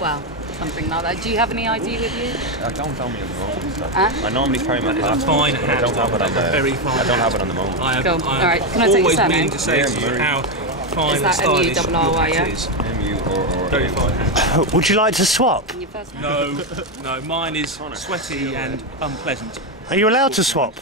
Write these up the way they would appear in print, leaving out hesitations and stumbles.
Well, something like that. Do you have any ID with you? Don't tell me at the moment. Huh? I normally carry my It's a fine hat. I don't have it on the. Very fine. I don't have it on the moment. Cool. All right. Can I take your always surname? meaning to say to you how fine Is and that stylish your M-U-R-R-Y, hat yeah? is. M-U or Very fine hat. Would you like to swap? And your first name? No, mine is sweaty and unpleasant. Are you allowed to swap?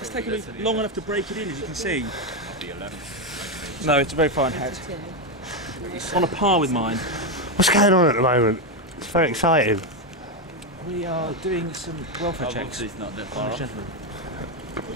It's taken long enough to break it in, as you can see. No, it's a very fine hat. It's on a par with mine. What's going on at the moment? It's very exciting. We are doing some welfare checks.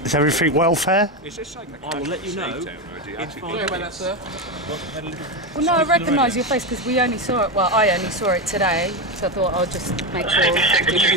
Is everything welfare? I will let you know in 5 minutes. Well, no, I recognise your face because we only saw it. Well, I only saw it today, so I thought I'll just make sure. Are you sure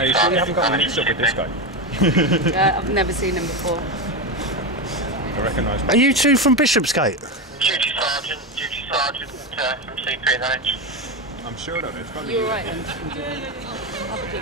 you haven't got mixed up with this guy? I've never seen him before. I recognise him. Are you two from Bishopsgate? Duty sergeant from CP&H. I'm sure that it's probably You're right then.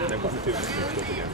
They're probably doing this again.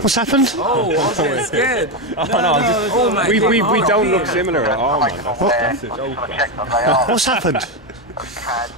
What's happened? Oh, I was getting scared. We don't look similar at all, man. That's the joke. What's happened?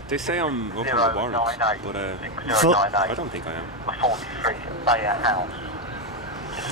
They say I'm up on the warrant, but I don't think I am. 43 Bayer House.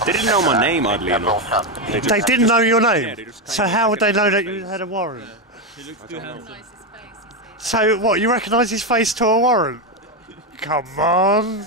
They didn't know my name, oddly enough. They didn't know your name? Yeah, they just So how would they know that you had a warrant? He looks too handsome. So what, you recognise his face to a warrant? Come on.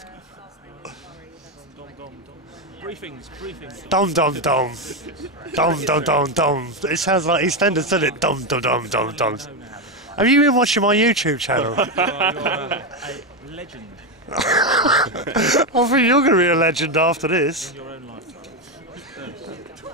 Briefings. Dom dom dom. Dom dom dom dom. It sounds like EastEnders, doesn't it? Dom dom dom dom dom. Have you been watching my YouTube channel? You're a legend I think you're going to be a legend after this. in your own lifetime.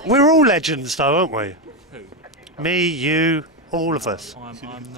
We're all legends though, aren't we? Who? Me, you, all of us. I'm no legend,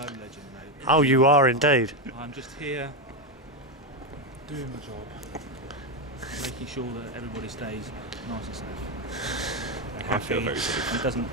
mate. Oh, you are indeed. I'm just here doing my job, making sure that everybody stays nice and safe. I feel very safe. It doesn't.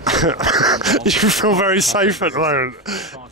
You feel very safe at the moment.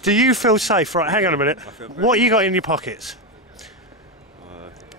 Do you feel safe? Right, hang on a minute. What you got in your pockets?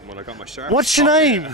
Well, I got my shirt. What's your name?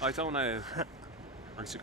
I don't know.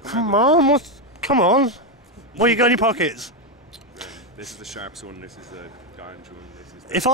Come on, come on. What you got in your pockets? This is the sharps one, this is the orange one, this is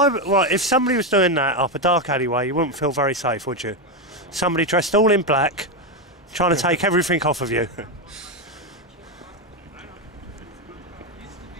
If somebody was doing that up a dark alleyway, you wouldn't feel very safe, would you? Somebody dressed all in black, trying to take everything off of you.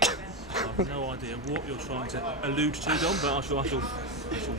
I have no idea what you're trying to allude to, Dom, but I shall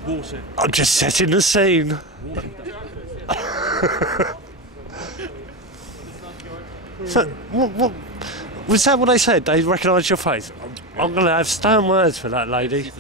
water. I'm just setting the scene. So, what was that? What they said? They recognised your face. I'm going to have stern words for that lady.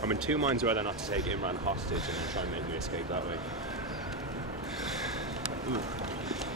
I'm in two minds whether or not to take Imran hostage and then try and make me escape that way.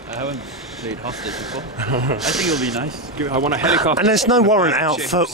I haven't played hostage before. I think it'll be nice. I want a helicopter. And there's no warrant out for.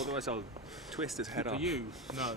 Otherwise I'll twist his head For off. you, no.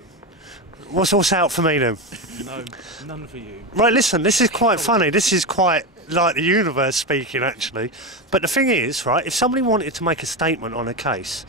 What's out for me then? No, none for you. Right, listen, this is quite funny. This is quite like the universe speaking, actually. But the thing is, right, if somebody wanted to make a statement on a case...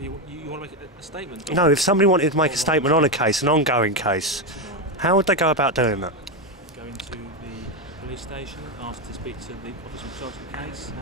You want to make a statement? No, if somebody wanted to make a statement on a case, an ongoing case, how would they go about doing that? Go into the police station, ask to speak to the officer in charge of the case,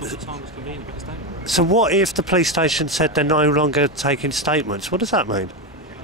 and at the time was convenient to make a statement. So what if the police station said they're no longer taking statements? What does that mean?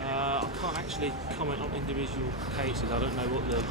I can't actually comment on individual cases. I don't know what the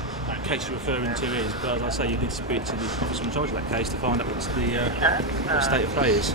case you're referring to is, but as I say, you need to speak to the officer in charge of that case to find out what the state of play is.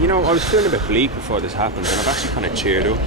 You know, I was feeling a bit bleak before this happened and I've actually kind of cheered up.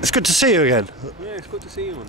It's good to see you again. Yeah, it's good to see you.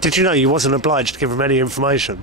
Did you know you wasn't obliged to give them any information?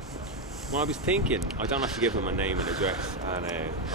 Well, I was thinking, I don't have to give him a name and address and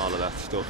all of that stuff.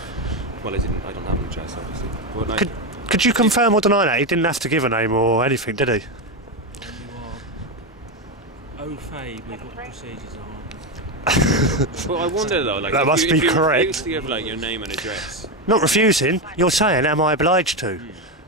Well, I don't have an address, obviously. But Could you confirm or deny that? He didn't have to give a name or anything, did he? You are au fait with what the procedures are. But I wonder though, like, That must be correct. If you refuse to give like your name and address. Not refusing, you're saying, am I obliged to?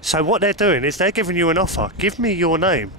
So what they're doing is they're giving you an offer. Give me your name.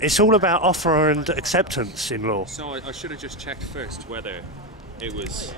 It's all about offer and acceptance in law. So I should have just checked first whether it was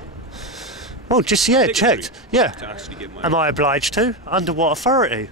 Well, just checked. Yeah. To actually give my. Am I obliged to? Under what authority?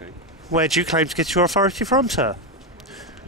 Okay. Where do you claim to get your authority from, sir?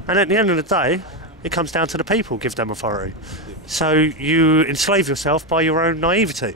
And at the end of the day, it comes down to the people give them authority. So you enslave yourself by your own naivety.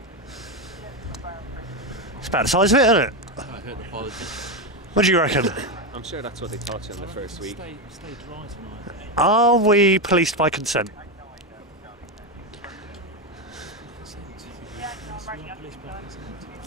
It's about the size of it, isn't it? I heard the politics. What do you reckon? I'm sure that's what they taught you in the first week. Stay dry tonight. Are we policed by consent?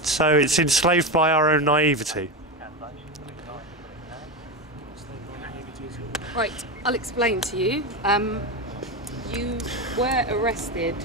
So it's enslaved by our own naivety. Right, I'll explain to you. You were arrested,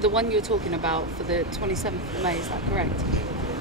the one you're talking about for the 27th of May, is that correct?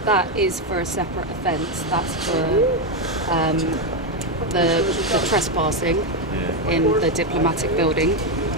That is for a separate offence. That's for the trespassing in the diplomatic building.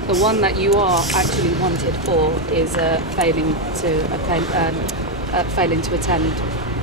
The one that you are actually wanted for is failing to attend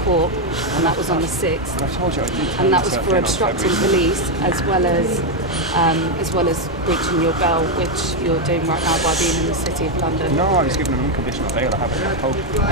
court, and that was on the 6th. And that was for obstructing police, as well as breaching your bail, which you're doing right now by being in the City of London. No, I was given an unconditional bail. I have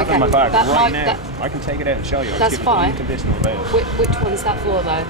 it in my bag that right now. I can take it out and show you. I was That's given fine. Unconditional bail. Which one's that for, though?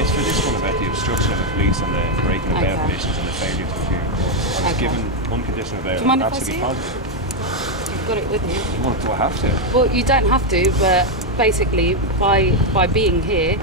It's for this one about the obstruction of the police and the breaking of bail Okay. conditions and the failure to appear in court. I was given unconditional bail. Do you mind if I Absolutely see it? positive. You've got it with you. Well, do I have to? Well, you don't have to, but basically by being here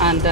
and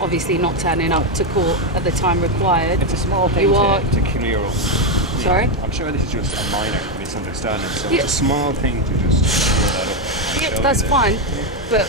obviously not turning up to court at the time required. It's a small thing to clear up. Sorry? I'm sure this is just a minor misunderstanding, so Yeah. it's a small thing to just clear that up. Yeah, that's fine, but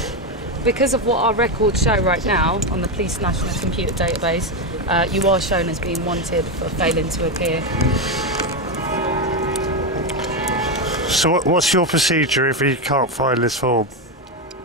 because of what our records show right now on the Police National Computer Database, you are shown as being wanted for failing to appear. So what's your procedure if he can't find this form?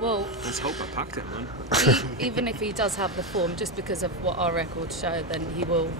Well, Let's hope I packed it, man. even if he does have the form, just because of what our records show, then he will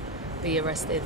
be arrested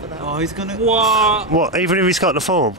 for that. Oh, he's gonna. What? What, even if he's got the form?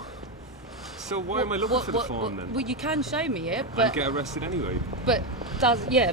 So why am I looking for the form then? Well, you can show me it, I'll but get arrested anyway.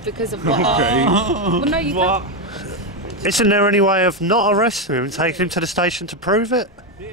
because of what Okay. well, no, you What? Isn't there any way of not arresting him and taking him to the station to prove it? Yeah.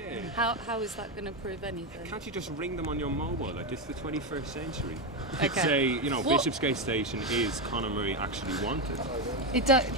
How is that going to prove anything? Can't you just ring them on your mobile? Like, this is the 21st century. You could Okay. say, you know, What- Bishopsgate Station is Conor Murray actually wanted.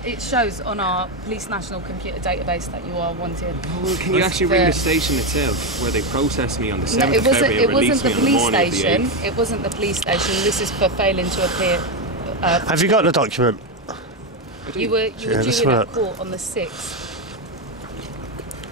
It shows on our Police National Computer Database that you are wanted. Well, can you actually ring the station itself, where they processed me on the 7th No, of February it and wasn't released the me on the police morning of the station. 8th? It wasn't the police station. This is for failing to appear. Have you got the document? You were let's due in have at it. court on the 6th.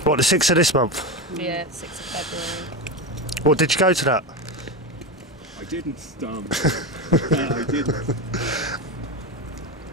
What, the 6th of this month? Yeah, 6th of February. What, did you go to that? I didn't, I didn't.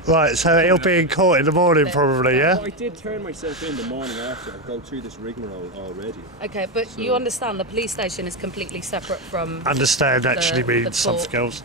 Right, so he'll be in court in the morning probably, yeah? I did turn myself in the morning after. I'll go through this rigmarole already. Okay, but you understand the police station is completely separate from. Understand actually the means something court. else.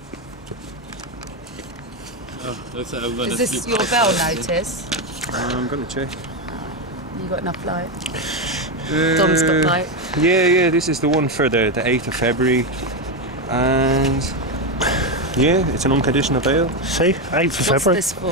Oh, looks like I'm gonna Is this sleep your outside. bail notice? I'm going to check. You got enough light? Dom's got light. Yeah, this is the one for the 8th of February. And yeah, it's an unconditional bail. See, 8th of What's February. this for?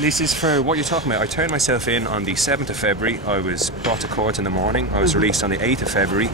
This is for what you're talking about. I turned myself in on the 7th of February. I was brought to court in the morning. I was released on the 8th of February.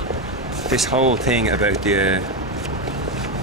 This whole thing about the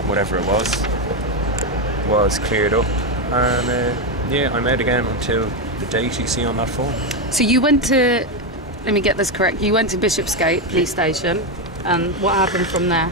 whatever it was cleared up. And yeah, I'm out again until the date you see on that form. So you went to. Let me get this correct. You went to Bishopsgate Police Station, and what happened from there?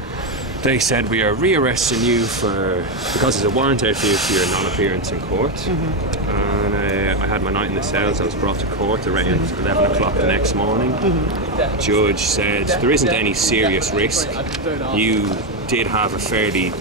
They said we are rearresting you because there's a warrant out for you for your non-appearance in court. And I had my night in the cells. I was brought to court around 11 o'clock the next morning. The judge said there isn't any serious risk. You did have a fairly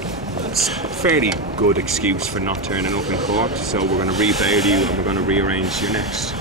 good excuse for not turning up in court, so we're going to re-bail you and we're going to rearrange your next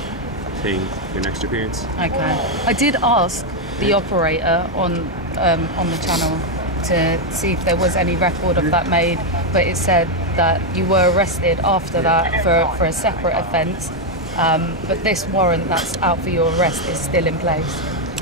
appearance. Okay. I did ask the operator on the channel to see if there was any record of that made, but it said that you were arrested after that for a separate offence. But this warrant that's out for your arrest is still in place.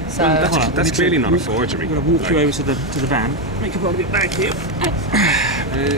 So That's clearly not a forgery. I'm going to walk you over to the van. Make your body get back here.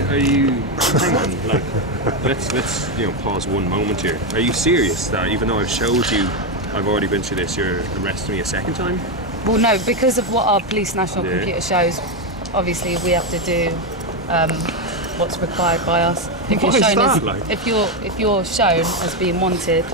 Are you? Hang on. Like, let's pause one moment here. Are you serious that even though I've showed you, I've already been through this, you're arresting me a second time? well, no, because of what our Police National Yeah. Computer shows, obviously we have to do what's required by us. If you're What is shown that as, like? if you're shown as being wanted,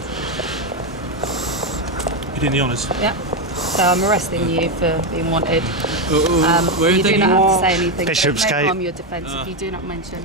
You're doing the honours. yeah. So I'm arresting you for being wanted. Where You do not have to say anything. But it may Bishopsgate. harm your defence if you do not mention,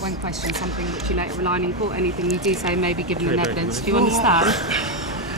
when questioned, something which you later rely on in court. Anything you do say may be given in evidence. Do you understand?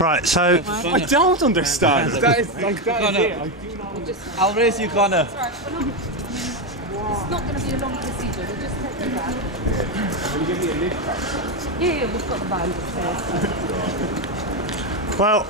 Right, so I don't understand. That is it. I'll raise you, Connor. It's not going to be a long procedure. We'll just take you back. Yeah, we've got the van upstairs. well,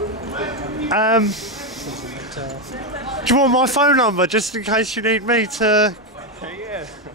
do you want my phone number just in case you need me to?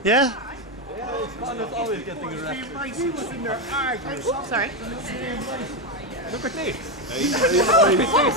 Yeah. Connor's always getting arrested. Sorry. Look at this.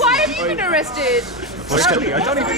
Why have you been arrested? What's go- I don't even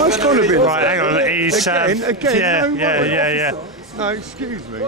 What's going to be? right, hang on. He's Again, yeah, no yeah, way. yeah, yeah. No, excuse me.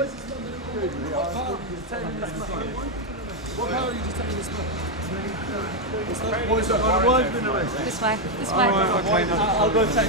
This way. This way. I'll go take.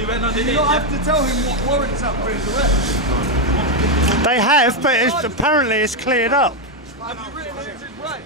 You went on the You don't have to tell him what warrant's up for his arrest. They have, but apparently it's cleared up. Have you written his right?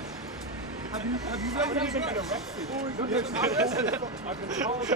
Have you read his right?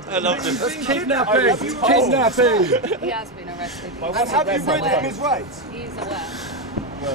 I love this. Kidnapping! Kidnapping! He has been arrested. And have you read him his rights? He is aware.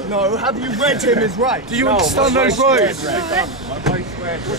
No, have you read him his rights? Do you understand those rights?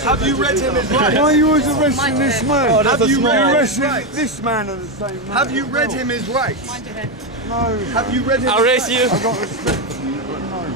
Have you read him his rights? Why are you always arresting this man? Have you arrested this man at the same time? Have you read him his rights? Mind your head. No. Have you read him I'll raise you. I've got respect for you, but no, man.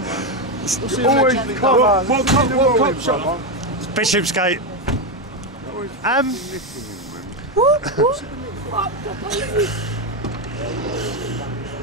Always come. What cop shop? Bishopsgate.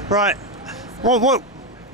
Right. What?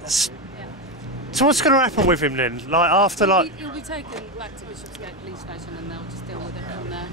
So what's going to happen with him then? Like after He'll be taken back to Bishopsgate Police Station and they'll just deal with it from there.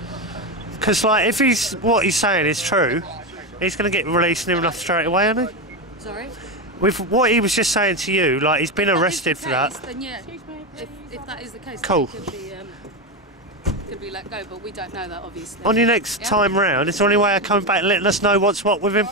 because like if he's what he's saying is true, he's going to get released near enough straight away, isn't he? Sorry? With what he was just saying to you, like he's been arrested for that. Then yeah, if that is the case, Cool. then could be let go, but we don't know that obviously. On your next time round, is there any way of coming back and letting us know what's what with him?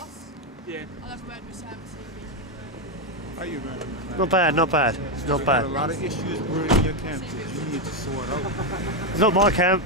Not bad, not bad, not bad. A lot of issues brewing in your camp that you need to sort out. Not my camp.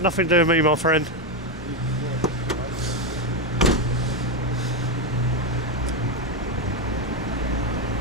Nothing to do with me, my friend.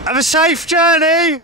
Have a safe journey!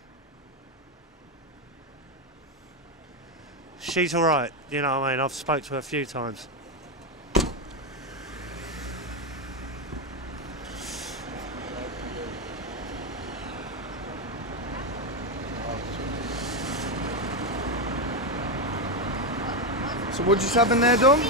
She's alright, you know what I mean? I've spoke to her a few times. So what just happened there, Dom?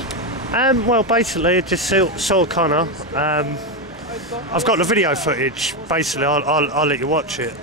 Well, basically, I just saw Connor. I've got the video footage. Basically, I'll let you watch it.